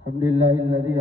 Alhamdulillahilladzi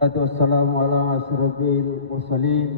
wassalamu ala asyrafil mursalin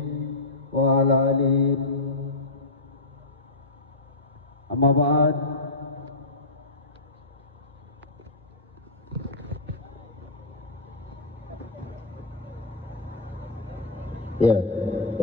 wa ala alihi amma ba'd. Ya,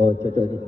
oh cocok ni.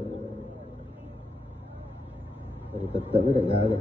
Tetap tidak ada.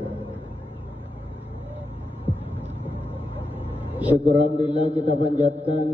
Syukur alhamdulillah kita panjatkan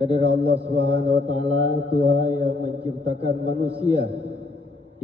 kehadirat Allah Subhanahu wa taala, Tuhan yang menciptakan manusia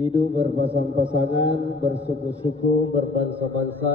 hidup berpasang-pasangan, bersuku-suku, berbangsa-bangsa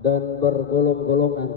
dan bergolong-golongan.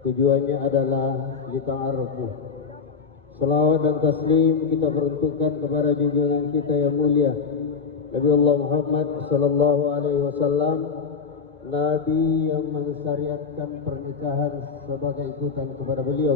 Tujuannya adalah lita'arufu. Salawat dan taslim kita peruntukkan kepada junjungan kita yang mulia Nabi Allah Muhammad sallallahu alaihi wasallam, Nabi yang mensyariatkan pernikahan sebagai ikutan kepada beliau,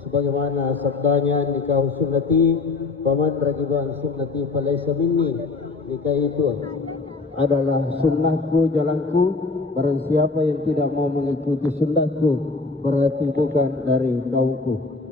sebagaimana sabdanya, nikah sunnati faman ragiba an sunnati falaysa minni. Nikah itu adalah sunnahku, jalanku. Barang siapa yang tidak mau mengikuti sunnahku berarti bukan dari kaumku.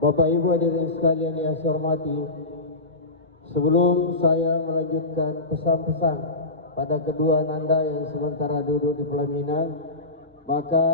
Bapak Ibu hadirin sekalian yang saya hormati, sebelum saya melanjutkan pesan-pesan pada kedua nanda yang sementara duduk di pelaminan, maka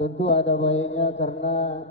tentu ada baiknya karena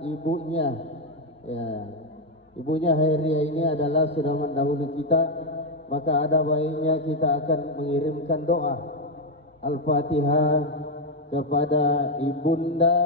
ibunya Hairia ini adalah sudah mendahului kita, maka ada baiknya kita akan mengirimkan doa Al-Fatihah kepada ibunda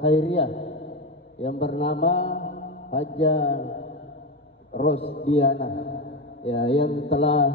Hairia yang bernama Hajah Rosdiana, ya, yang telah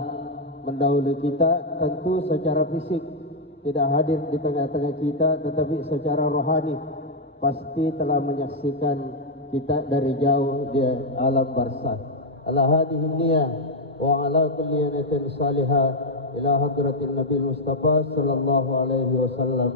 mendahului kita. Tentu secara fisik tidak hadir di tengah-tengah kita, tetapi secara rohani pasti telah menyaksikan kita dari jauh di alam barzakh. Ala hadhihi niyyah wa ala kulli niyatin salihah ila hadratin Nabi Mustafa sallallahu alaihi wasallam.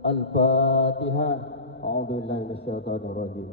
Al-Fatihah. A'udzu billahi minasyaitonir rajim.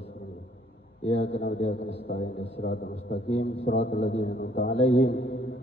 Iyyaka na'budu wa iyyaka nasta'in. Shiratal mustaqim, shiratal ladzina an'amta 'alaihim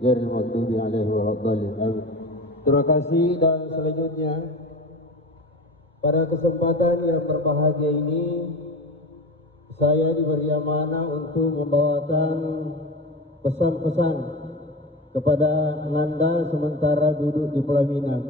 ghairil maghdubi 'alaihim waladdallin. Amin. Terima kasih. Dan selanjutnya pada kesempatan yang berbahagia ini saya diberi amanah untuk membawakan pesan-pesan kepada Nanda sementara duduk di pelaminan.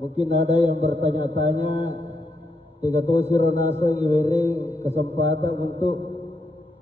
Mungkin ada yang bertanya-tanya, tiga tosiro naso iwering kesempatan untuk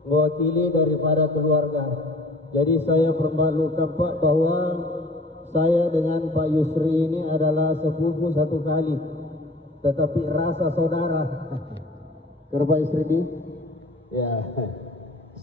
mewakili daripada keluarga. Jadi saya permalukan Pak bahwa saya dengan Pak Yusri ini adalah sepupu satu kali, tetapi rasa saudara. Ke Pak Yusri di? Ya,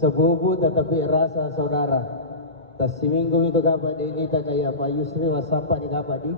sepupu tetapi rasa saudara. Tas seminggu itu kapan ini tak kayak Pak Yusri wasapa di kapan di?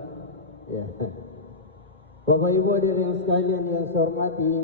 Ya. Bapak Ibu hadirin sekalian yang saya hormati,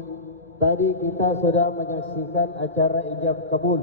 tadi kita sudah menyaksikan acara ijab kabul.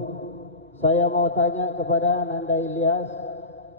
Saya mau tanya kepada Nanda Ilyas,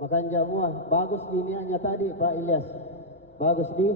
makan jamuah, bagus dinianya tadi Pak Ilyas, bagus di.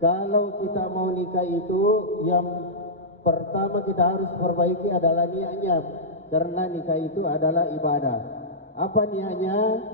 Kalau kita mau nikah itu yang pertama kita harus perbaiki adalah niatnya, karena nikah itu adalah ibadah. Apa niatnya?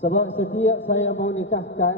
Sebab setiap saya mau nikahkan,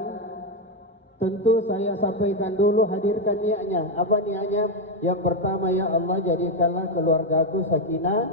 tentu saya sampaikan dulu, hadirkan niatnya. Apa niatnya? Yang pertama, ya Allah jadikanlah keluargaku sakinah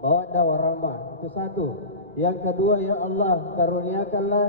mawaddah warahmah. Itu satu. Yang kedua, ya Allah karuniakanlah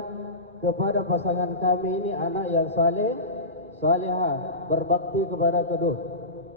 kepada pasangan kami ini anak yang saleh, salihah, berbakti kepada kedua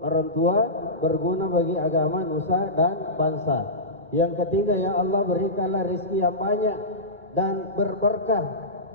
orang tua, berguna bagi agama, nusa dan bangsa. Yang ketiga, ya Allah berikanlah rezeki yang banyak dan berberkah.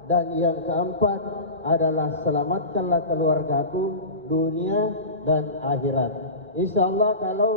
Dan yang keempat adalah selamatkanlah keluargaku dunia dan akhirat. InsyaAllah kalau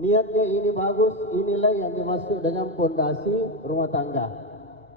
niatnya ini bagus, inilah yang dimaksud dengan fondasi rumah tangga.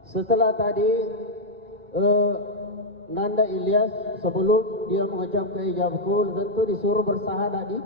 Setelah tadi Nanda Ilyas sebelum dia mengucapkan ijabul tentu disuruh bersahadat di,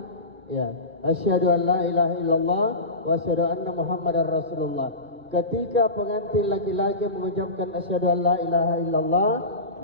ya, asyhadu an la ilaha illallah wa asyhadu anna muhammadar rasulullah. Ketika pengantin laki-laki mengucapkan asyhadu an la ilaha illallah,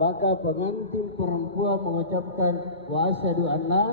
maka pengantin perempuan mengucapkan wa asyhadu anna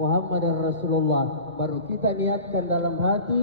muhammadar rasulullah. Baru kita niatkan dalam hati,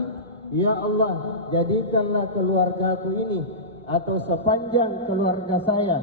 ya Allah jadikanlah keluargaku ini atau sepanjang keluarga saya,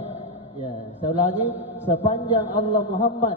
ya, saya ulangi, sepanjang Allah Muhammad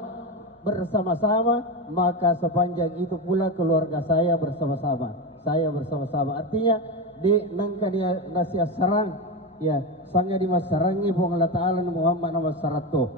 bersama-sama, maka sepanjang itu pula keluarga saya bersama-sama. Saya bersama-sama. Artinya di nangka dia nasihat sarang, ya, sanga di masarangi pong Allah Ta'ala Muhammad nama sarato.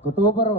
Kutubaro,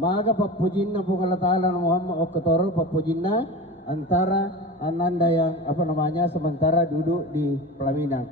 maga papujinna pong Allah Ta'ala Muhammad o kutoro papujinna antara ananda yang apa namanya sementara duduk di pelaminan.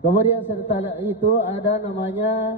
Kemudian setelah itu ada namanya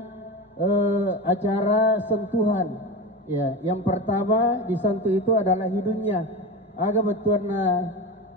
acara sentuhan. Ya, yang pertama disentuh itu adalah hidungnya. Agak betul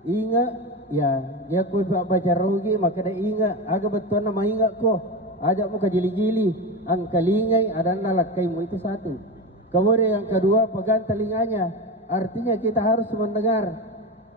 ingat, ya ku baca rugi maka dia ingat. Agak betul nama ingat ko. Ajak muka jili-jili, angkalingai ada nalakaimu itu satu. Kemudian yang kedua pegang telinganya. Artinya kita harus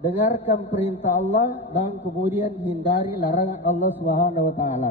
dengarkan perintah Allah dan kemudian hindari larangan Allah Subhanahu wa taala.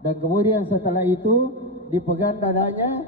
Dan kemudian setelah itu dipegang dadanya,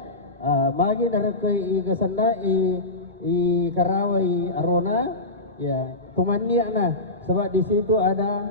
magi dari ke kesana i karawai arona, ya tumania nah sebab di situ ada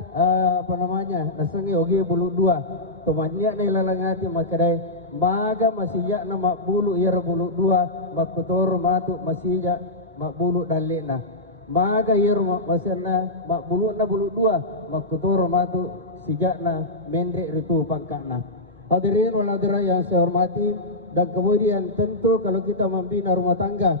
apa namanya nasangi oge bulu dua tumania na ilalangati makadai maga masija na makbulu ira bulu dua makutor matu masija makbulu dalena maga ira masana makbulu na bulu dua makutor matu sijakna mendre ritu pangkana. Hadirin wal hadirat yang saya hormati, dan kemudian tentu kalau kita membina rumah tangga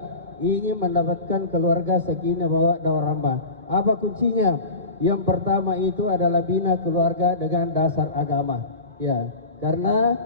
ingin mendapatkan keluarga sakinah mawaddah warahmah, apa kuncinya? Yang pertama itu adalah bina keluarga dengan dasar agama, ya, karena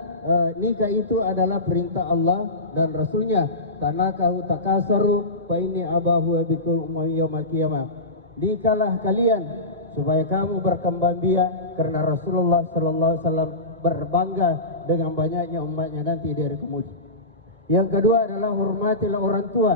nikah itu adalah perintah Allah dan Rasulnya. Tanakahu takasaru fa inni abahu bikum yaumil qiyamah. Nikahlah kalian supaya kamu berkembang biak, karena Rasulullah sallallahu alaihi wasallam berbangga dengan banyaknya umatnya nanti dari kemudian. Yang kedua adalah hormatilah orang tua.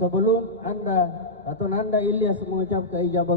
Sebelum anda atau Nanda Ilyas mengucapkan ijab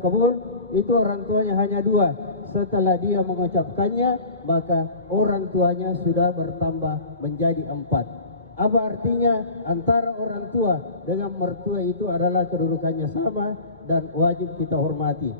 kabul, itu orang tuanya hanya dua. Setelah dia mengucapkannya, maka orang tuanya sudah bertambah menjadi 4. Apa artinya? Antara orang tua dengan mertua itu adalah kedudukannya sama dan wajib kita hormati.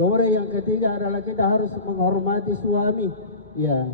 Kemudian yang ketiga adalah kita harus menghormati suami. Ya,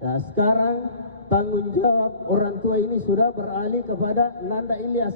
nah, sekarang tanggung jawab orang tua ini sudah beralih kepada Nanda Ilyas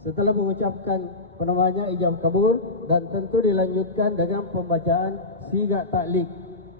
setelah mengucapkan penamanya ijab kabul, dan tentu dilanjutkan dengan pembacaan siga taklik.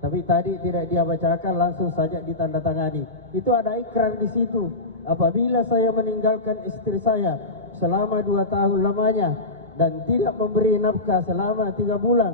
Tapi tadi tidak dia bacakan, langsung saja ditandatangani. Itu ada ikrar di situ. Apabila saya meninggalkan istri saya selama 2 tahun lamanya dan tidak memberi nafkah selama 3 bulan,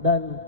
dan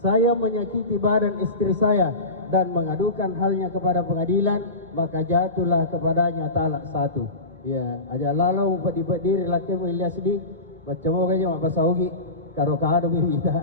saya menyakiti badan istri saya dan mengadukan halnya kepada pengadilan, maka jatuhlah kepadanya talak 1. Ya, aja lalu berdiri laki Ilyas di baca mau kayaknya apa saugi karo kado kita.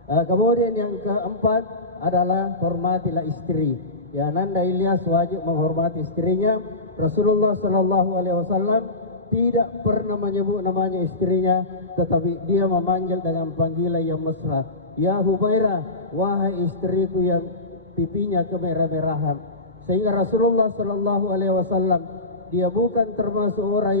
Kemudian yang keempat adalah hormatilah istri. Ya, Nanda Ilyas wajib menghormati istrinya. Rasulullah sallallahu alaihi wasallam tidak pernah menyebut namanya istrinya, tetapi dia memanggil dengan panggilan yang mesra. Ya Hubairah, wahai istriku yang pipinya kemerah-merahan. Sehingga Rasulullah sallallahu alaihi wasallam dia bukan termasuk orang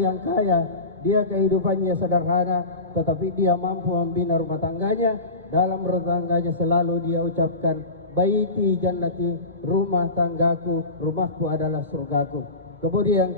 yang kaya, dia kehidupannya sederhana, tetapi dia mampu membina rumah tangganya. Dalam rumah tangganya selalu dia ucapkan, baiti jannati, rumah tanggaku, rumahku adalah surgaku. Kemudian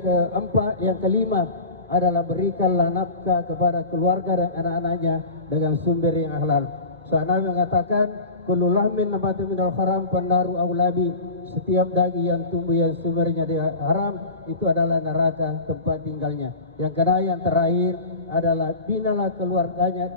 yang kelima adalah berikanlah nafkah kepada keluarga dan anak-anaknya dengan sumber yang halal. Nabi mengatakan, kullu lahmin nabata minal haram pannaru aulabi. Setiap daging yang tumbuh yang sumbernya dia haram, itu adalah neraka tempat tinggalnya. Yang terakhir adalah binalah keluarganya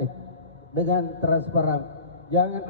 dengan transparan. Jangan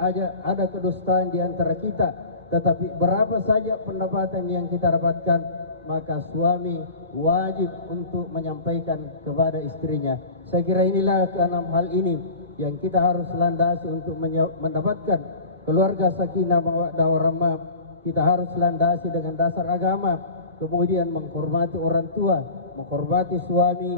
ada kedustaan di antara kita, tetapi berapa saja pendapatan yang kita dapatkan, maka suami wajib untuk menyampaikan kepada istrinya. Saya kira inilah keenam hal ini yang kita harus landasi untuk mendapatkan keluarga sakinah mawaddah warahmah. Kita harus landasi dengan dasar agama, kemudian menghormati orang tua, menghormati suami,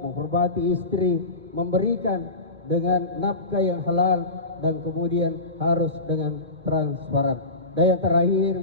menghormati istri, memberikan dengan nafkah yang halal, dan kemudian harus dengan transparan. Dan yang terakhir,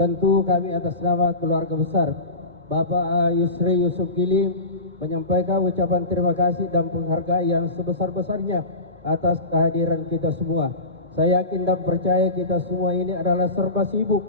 tentu kami atas nama keluarga besar Bapak Yusri Yusuf Gilim menyampaikan ucapan terima kasih dan penghargaan yang sebesar-besarnya atas kehadiran kita semua. Saya yakin dan percaya kita semua ini adalah serba sibuk,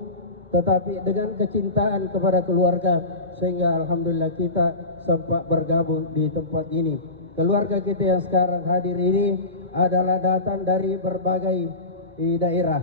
tetapi dengan kecintaan kepada keluarga, sehingga alhamdulillah kita sempat bergabung di tempat ini. Keluarga kita yang sekarang hadir ini adalah datang dari berbagai daerah.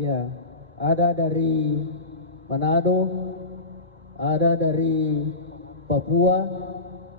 Ya, ada dari Manado, ada dari Papua,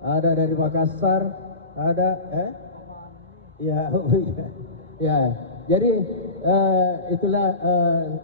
ada dari Makassar, ada ya, ya. Jadi itulah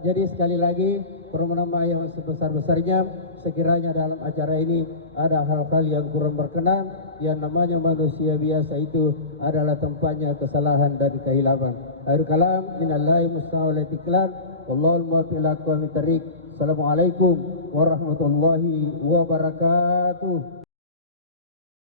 jadi sekali lagi permohonan maaf yang sebesar-besarnya sekiranya dalam acara ini ada hal-hal yang kurang berkenan. Yang namanya manusia biasa itu adalah tempatnya kesalahan dan kehilapan. Akhir kalam minallahi musta'ala tiklan wallahul muwaffiq ila aqwamit thariq. Assalamualaikum warahmatullahi wabarakatuh.